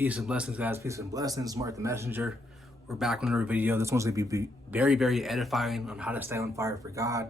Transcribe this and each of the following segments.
Peace and blessings, guys. Peace and blessings. MarcTheMessenger. We're back with another video. This one's going to be very, very edifying on how to stay on fire for God.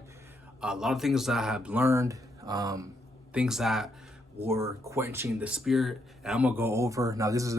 A lot of things that I have learned, things that were quenching the spirit, and I'm going to go over. Now, this is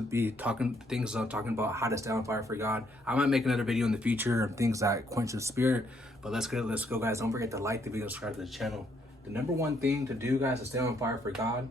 things I'm talking about how to stay on fire for God. I might make another video in the future of things that quench the spirit, but let's go, guys. Don't forget to like the video and subscribe to the channel. The number one thing to do, guys, to stay on fire for God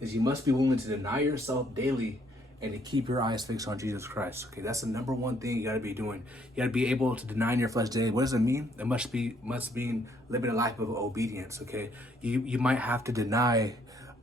is you must be willing to deny yourself daily and to keep your eyes fixed on Jesus Christ. Okay, that's the number one thing you got to be doing. You got to be able to deny your flesh daily. What does it mean? It must mean living a life of obedience. Okay, you might have to deny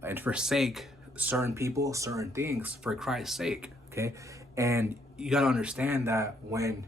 and forsake certain people, certain things for Christ's sake. Okay, and you got to understand that when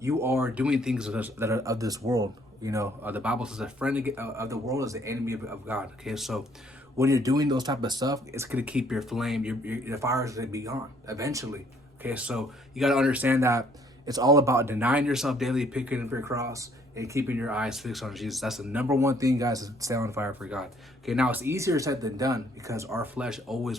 you are doing things that are of this world, you know, the Bible says a friend of the world is the enemy of God. Okay, so when you're doing those type of stuff, it's going to keep your flame, your fire is going to be gone eventually. Okay, so you got to understand that it's all about denying yourself daily, picking up your cross, and keeping your eyes fixed on Jesus. That's the number one thing, guys, to stay on fire for God. Okay, now it's easier said than done because our flesh always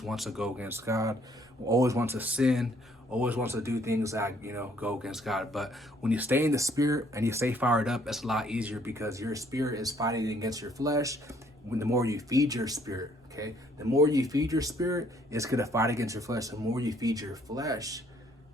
wants to go against God, always wants to sin, always wants to do things that, you know, go against God. But when you stay in the spirit and you stay fired up, it's a lot easier because your spirit is fighting against your flesh. When the more you feed your spirit, okay, the more you feed your spirit, it's going to fight against your flesh. The more you feed your flesh,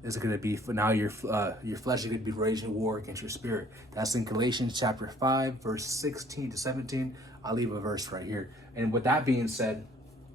is going to be, now your flesh is going to be waging war against your spirit. That's in Galatians chapter 5, verse 16 to 17. I'll leave a verse right here. And with that being said,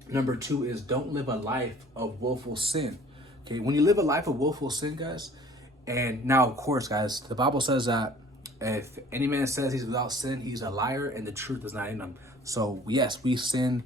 number 2 is don't live a life of willful sin. Okay, when you live a life of willful sin, guys, and now, of course, guys, the Bible says that if any man says he's without sin, he's a liar and the truth is not in him. So yes, we sin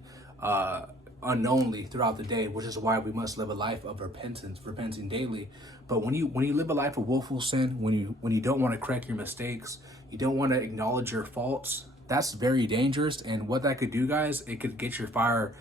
unknowingly throughout the day, which is why we must live a life of repentance, repenting daily. But when you live a life of willful sin, when you don't want to correct your mistakes, you don't want to acknowledge your faults, that's very dangerous. And what that could do, guys, it could get your fire.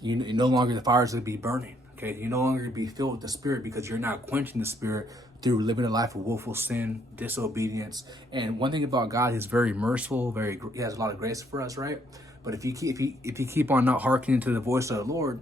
You no longer, the fire is going to be burning. Okay, you no longer be filled with the spirit because you're not quenching the spirit through living a life of willful sin, disobedience. And one thing about God, He's very merciful, He has a lot of grace for us, right? But if you keep on not hearkening to the voice of the Lord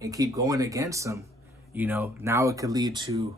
and keep going against Him, you know, now it could lead to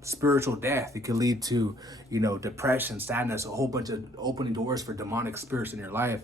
spiritual death. It could lead to, you know, depression, sadness, a whole bunch of opening doors for demonic spirits in your life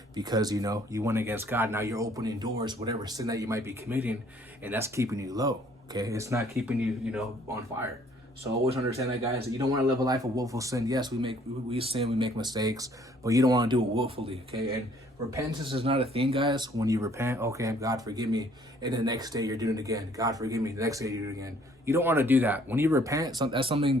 because, you know, you went against God. Now you're opening doors, whatever sin that you might be committing, and that's keeping you low. Okay, it's not keeping you, you know, on fire. So always understand that, guys, that you don't want to live a life of willful sin. Yes, we sin, we make mistakes, but you don't want to do it willfully, okay? And repentance is not a thing, guys. When you repent, okay, God forgive me, and the next day you're doing it again. God forgive me, the next day you're doing it again. You don't want to do that. When you repent, that's something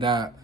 that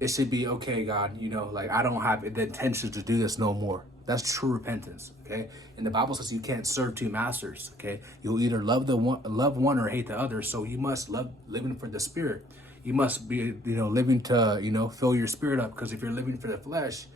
it should be, okay, God, you know, like I don't have the intention to do this no more. That's true repentance, okay? And the Bible says you can't serve two masters, okay? You'll either love one or hate the other. So you must love living for the spirit. You must be, you know, living to, you know, fill your spirit up. Because if you're living for the flesh,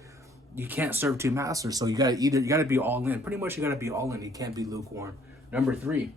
you can't serve two masters. So you got to be all in. Pretty much you got to be all in. You can't be lukewarm. Number 3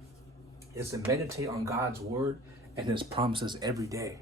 is to meditate on God's word and His promises every day.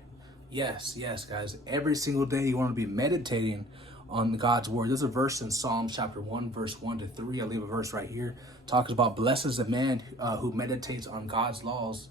Yes, guys. Every single day you want to be meditating on God's word. There's a verse in Psalms chapter 1, verse 1 to 3. I'll leave a verse right here. Talks about blessed is the man who meditates on God's laws.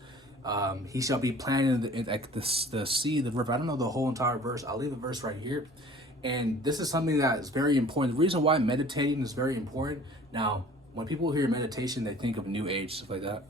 He shall be planted in the sea, the river. I don't know the whole entire verse. I'll leave a verse right here. And this is something that is very important. The reason why meditating is very important. Now, when people hear meditation, they think of New Age, stuff like that.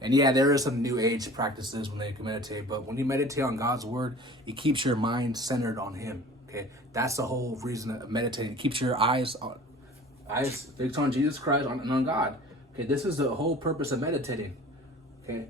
And yeah, there is some New Age practices when they can meditate. But when you meditate on God's word, it keeps your mind centered on Him. Okay, that's the whole reason of meditating. It keeps your eyes fixed on Jesus Christ and on God. Okay, this is the whole purpose of meditating. Okay.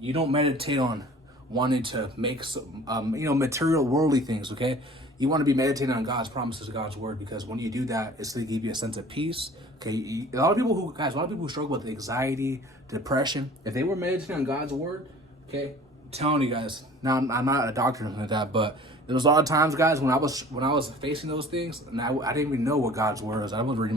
You don't meditate on wanting to make some, you know, material, worldly things, okay? You want to be meditating on God's promises, God's word, because when you do that, it's going to give you a sense of peace, okay? A lot of people who struggle with anxiety, depression, if they were meditating on God's word, okay, I'm telling you guys, now I'm not a doctor or anything like that, but there was a lot of times, guys, when I was facing those things, and I didn't even know what God's word was. I was reading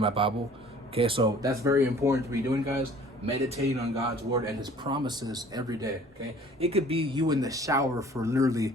my Bible, okay? So that's very important to be doing, guys. Meditating on God's word and His promises every day, okay? It could be you in the shower for literally,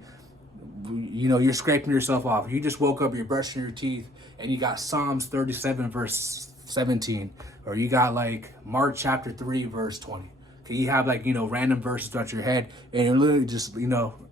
you know, you're scraping yourself off. You just woke up, you're brushing your teeth, and you got Psalms 37, verse 17, or you got like Mark chapter 3, verse 20. Okay, you have like, random verses throughout your head, and you're literally just,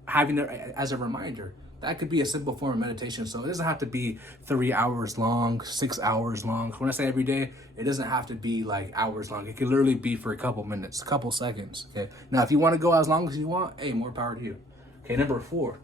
having it as a reminder. That could be a simple form of meditation. So it doesn't have to be 3 hours long, 6 hours long. When I say every day, it doesn't have to be like hours long. It could literally be for a couple minutes, a couple seconds. Okay. Now, if you want to go as long as you want, hey, more power to you. Okay. Number 4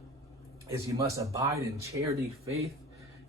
is you must abide in charity, faith,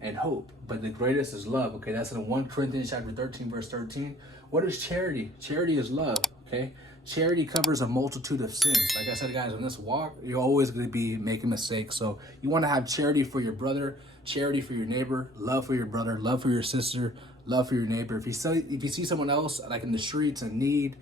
and hope. But the greatest is love. Okay. That's in 1 Corinthians chapter 13, verse 13. What is charity? Charity is love. Okay. Charity covers a multitude of sins. Like I said, guys, on this walk, you're always going to be making mistakes. So you want to have charity for your brother, charity for your neighbor, love for your brother, love for your sister, love for your neighbor. If you see someone else like in the streets in need,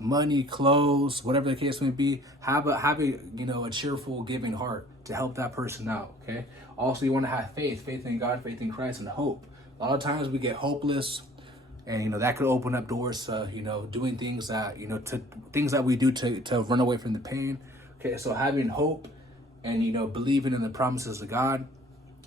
money, clothes, whatever the case may be, have a cheerful, giving heart to help that person out. Okay. Also, you want to have faith in God, faith in Christ, and hope. A lot of times we get hopeless. And, that could open up doors to, doing things that, to things that we do to run away from the pain. Okay, so having hope and, believing in the promises of God,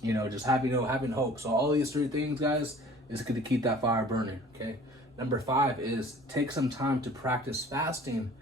just having hope. So all these 3 things, guys, is going to keep that fire burning, okay? Number 5 is take some time to practice fasting,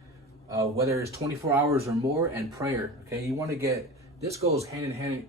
whether it's 24 hours or more, and prayer, okay? You want to get, this goes hand in hand,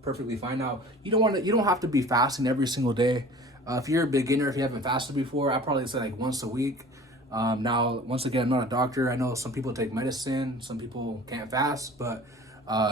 perfectly fine. Now, you don't have to be fasting every single day. If you're a beginner, if you haven't fasted before, I probably say like once a week. Now, once again, I'm not a doctor. I know some people take medicine, some people can't fast, but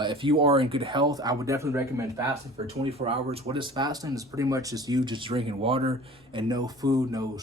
if you are in good health, I would definitely recommend fasting for 24 hours. What is fasting? It's pretty much just you just drinking water and no food, no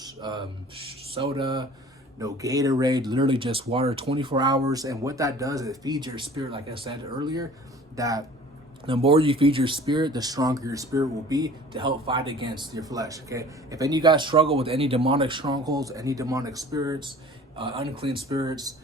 soda, no Gatorade, literally just water 24 hours. And what that does, it feeds your spirit, like I said earlier, that the more you feed your spirit, the stronger your spirit will be to help fight against your flesh, okay? If any of you guys struggle with any demonic strongholds, any demonic spirits, unclean spirits,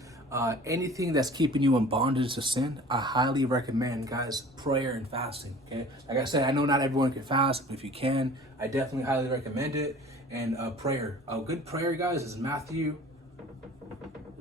anything that's keeping you in bondage to sin, I highly recommend, guys, prayer and fasting, okay? Like I said, I know not everyone can fast, but if you can, I definitely highly recommend it. And prayer. A good prayer, guys, is Matthew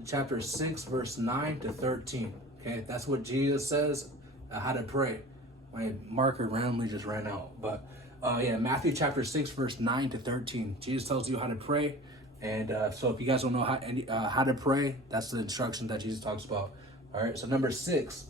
chapter 6, verse 9 to 13, okay? That's what Jesus says, how to pray. My marker randomly just ran out, but Matthew chapter 6, verse 9 to 13. Jesus tells you how to pray, and so if you guys don't know how to pray, that's the instruction that Jesus talks about. All right, so number 6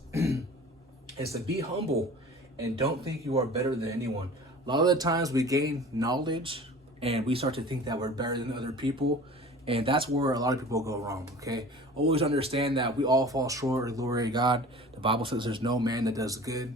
is to be humble and don't think you are better than anyone. A lot of the times we gain knowledge and we start to think that we're better than other people, and that's where a lot of people go wrong, okay? Always understand that we all fall short of the glory of God. The Bible says there's no man that does good,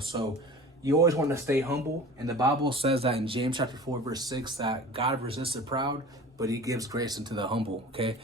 so you always want to stay humble. And the Bible says that in James chapter 4, verse 6, that God resists the proud, but he gives grace unto the humble, okay?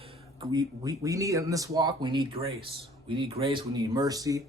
We need, in this walk, we need grace. We need grace, we need mercy.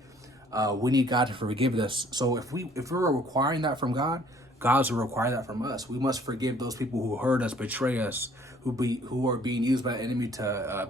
We need God to forgive us. So if we're requiring that from God, God's will require that from us. We must forgive those people who hurt us, betray us, who are being used by the enemy to,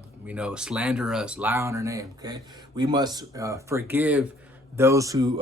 slander us, lie on our name. Okay, we must forgive those who,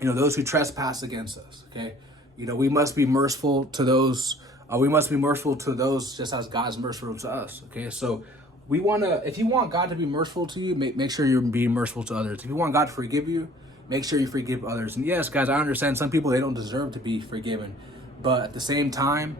those who trespass against us. Okay, we must be merciful to those. We must be merciful to those just as God's merciful to us. Okay, so if you want God to be merciful to you, make sure you're being merciful to others. If you want God to forgive you, make sure you forgive others. And yes, guys, I understand some people, they don't deserve to be forgiven, but at the same time,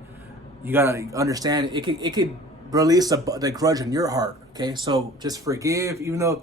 you gotta understand it could release the grudge in your heart. Okay, so just forgive, even though if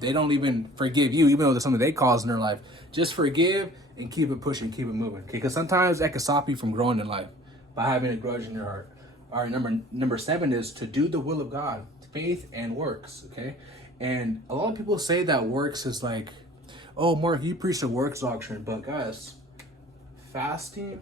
they don't even forgive you, even though there's something they caused in their life. Just forgive and keep it pushing, keep it moving. Okay, because sometimes that can stop you from growing in life by having a grudge in your heart. All right, number 7 is to do the will of God, faith and works. Okay, and a lot of people say that works is like, oh, Mark, you preach the works doctrine, but guys, fasting,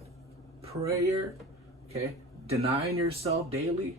prayer, okay, denying yourself daily,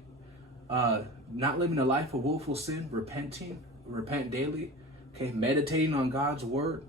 not living a life of willful sin, repent daily, okay, meditating on God's word,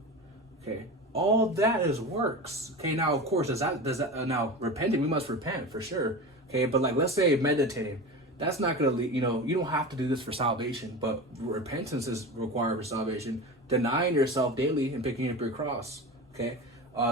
okay, all that is works. Okay, now of course, does that now repenting? We must repent for sure. Okay, but like let's say meditating, that's not gonna lead. You don't have to do this for salvation, but repentance is required for salvation. Denying yourself daily and picking up your cross. Okay,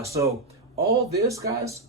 so all this, guys,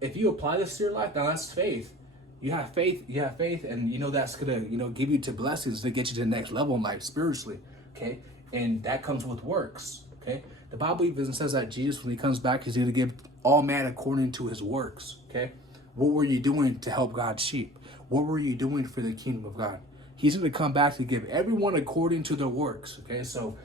if you apply this to your life, now that's faith. You have faith, and that's gonna give you to blessings to get you to the next level in life spiritually. Okay, and that comes with works. Okay, the Bible even says that Jesus, when he comes back, he's gonna give all man according to his works. Okay, what were you doing to help God's sheep? What were you doing for the kingdom of God? He's going to come back to give everyone according to their works. Okay, so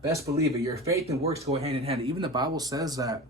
best believe it. Your faith and works go hand in hand. Even the Bible says that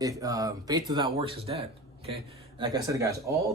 if faith without works is dead. Okay, like I said, guys, all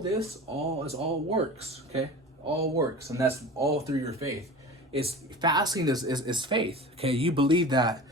works. Okay, all works, and that's all through your faith. It's fasting is faith. Okay, you believe that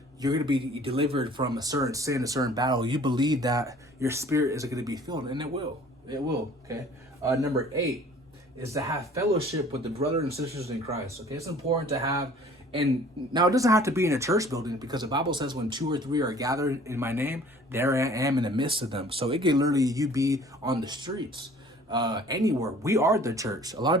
you're going to be delivered from a certain sin, a certain battle. You believe that your spirit is going to be filled, and it will. It will. Okay. Number 8 is to have fellowship with the brothers and sisters in Christ. Okay, it's important to have. And now it doesn't have to be in a church building, because the Bible says when 2 or 3 are gathered in my name, there I am in the midst of them. So it can literally you be on the streets, anywhere. We are the church. A lot of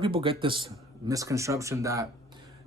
people get this misconception that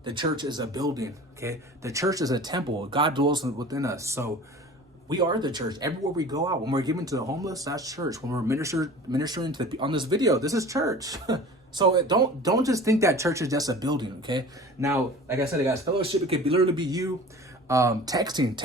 the church is a building. Okay, the church is a temple. God dwells within us. So we are the church. Everywhere we go out, when we're giving to the homeless, that's church. When we're ministering to on this video, this is church. So don't just think that church is just a building, okay? Now, like I said, guys, fellowship, it could be literally be you texting,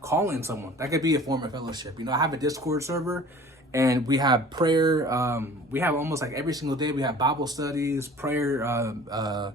calling someone. That could be a form of fellowship. You know, I have a Discord server, and we have prayer. We have almost like every single day, we have Bible studies, prayer,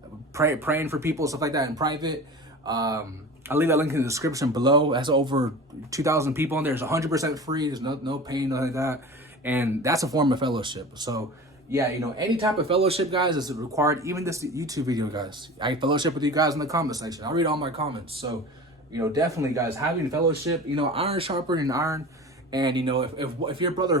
praying for people, stuff like that in private. I'll leave that link in the description below. It has over 2,000 people on there. It's 100% free. There's no pain, nothing like that. And that's a form of fellowship. So, yeah, you know, any type of fellowship, guys, is required. Even this YouTube video, guys. I fellowship with you guys in the comment section. I'll read all my comments. So, you know, definitely, guys, having fellowship, you know, iron sharpening iron. And, you know, if your brother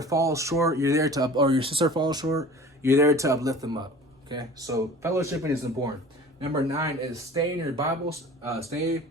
falls short, you're there to, or your sister falls short, you're there to uplift them up. Okay? So, fellowshipping is important. Number 9 is stay in your Bibles. Stay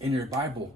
in your Bible.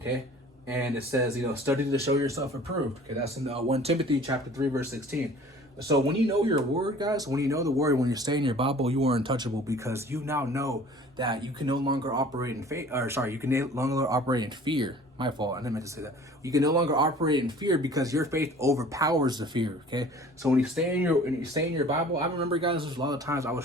Okay? And it says, you know, study to show yourself approved. Okay? That's in 1 Timothy chapter 3, verse 16. So when you know your word, guys, when you know the word, when you stay in your Bible, you are untouchable, because you now know that you can no longer operate in faith, you can no longer operate in fear. My fault, I didn't meant to say that. You can no longer operate in fear because your faith overpowers the fear. Okay, so when you stay in your Bible, I remember, guys, there's a lot of times I would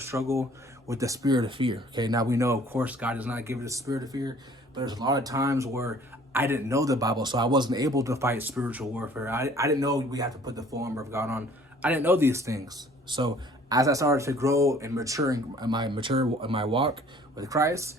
struggle with the spirit of fear. Okay, now we know, of course, God does not give us a spirit of fear, but there's a lot of times where I didn't know the Bible, so I wasn't able to fight spiritual warfare. I didn't know we have to put the full armor of God on. I didn't know these things. So as I started to grow and mature in my walk with Christ,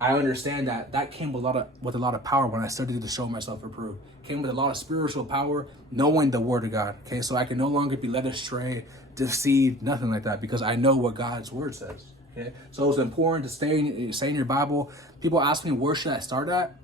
I understand that came with a lot of power when I studied to show myself approved. Came with a lot of spiritual power, knowing the word of God. Okay, so I can no longer be led astray, deceived, nothing like that, because I know what God's word says. Okay, so it's important to stay in your Bible. People ask me, where should I start at?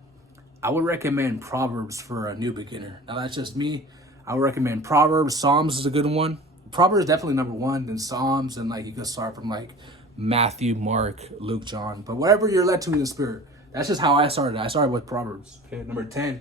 I would recommend Proverbs for a new beginner. Now that's just me. I would recommend Proverbs. Psalms is a good one. Proverbs is definitely number 1, then Psalms, and like you can start from like Matthew, Mark, Luke, John, but whatever you're led to in the spirit. That's just how I started. I started with Proverbs. Okay, number 10.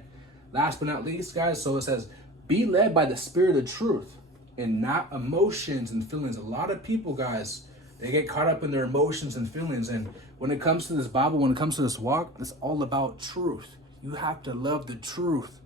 Last but not least, guys, so it says, be led by the spirit of truth and not emotions and feelings. A lot of people, guys, they get caught up in their emotions and feelings. And when it comes to this Bible, when it comes to this walk, it's all about truth. You have to love the truth.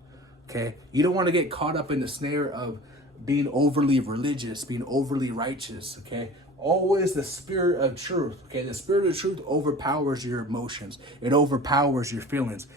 Okay, you don't want to get caught up in the snare of being overly religious, being overly righteous. Okay, always the spirit of truth. Okay, the spirit of truth overpowers your emotions. It overpowers your feelings.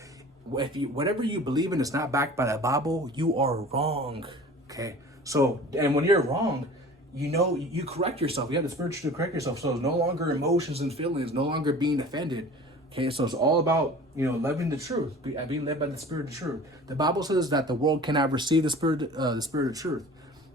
Whatever you believe in is not backed by the Bible, you are wrong. Okay, so, and when you're wrong, you know, you correct yourself. You have the spirit to correct yourself. So it's no longer emotions and feelings, no longer being offended. Okay, so it's all about, you know, loving the truth, being led by the spirit of truth. The Bible says that the world cannot receive the spirit of truth.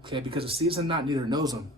Okay, because it sees him not, neither knows him.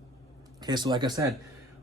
Okay, so like I said,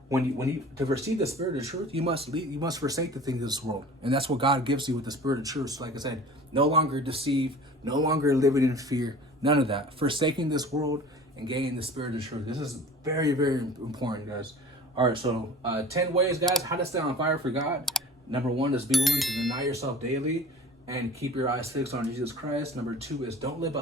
when you to receive the spirit of truth, you must forsake the things of this world, and that's what God gives you with the spirit of truth. So like I said, no longer deceive, no longer living in fear, none of that. Forsaking this world and gaining the spirit of truth. This is very, very important, guys. All right, so 10 ways, guys, how to stay on fire for God. Number 1 is be willing to deny yourself daily and keep your eyes fixed on Jesus Christ. Number 2 is don't live a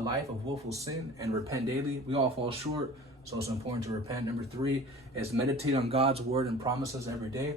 life of willful sin and repent daily. We all fall short, so it's important to repent. Number 3 is meditate on God's word and promises every day.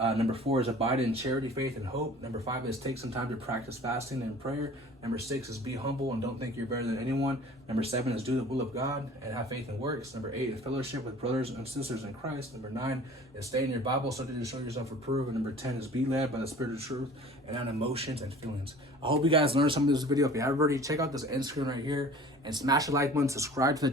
Number 4 is abide in charity, faith, and hope. Number 5 is take some time to practice fasting and prayer. Number 6 is be humble and don't think you're better than anyone. Number 7 is do the will of God and have faith in works. Number 8 is fellowship with brothers and sisters in Christ. Number 9 is stay in your Bible study to show yourself approved. And number 10 is be led by the spirit of truth and not emotions and feelings. I hope you guys learned something in this video. If you haven't already, check out this end screen right here and smash the like button. Subscribe to the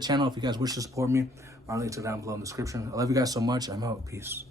channel if you guys wish to support me. Our links are down below in the description. I love you guys so much. I'm out. Peace.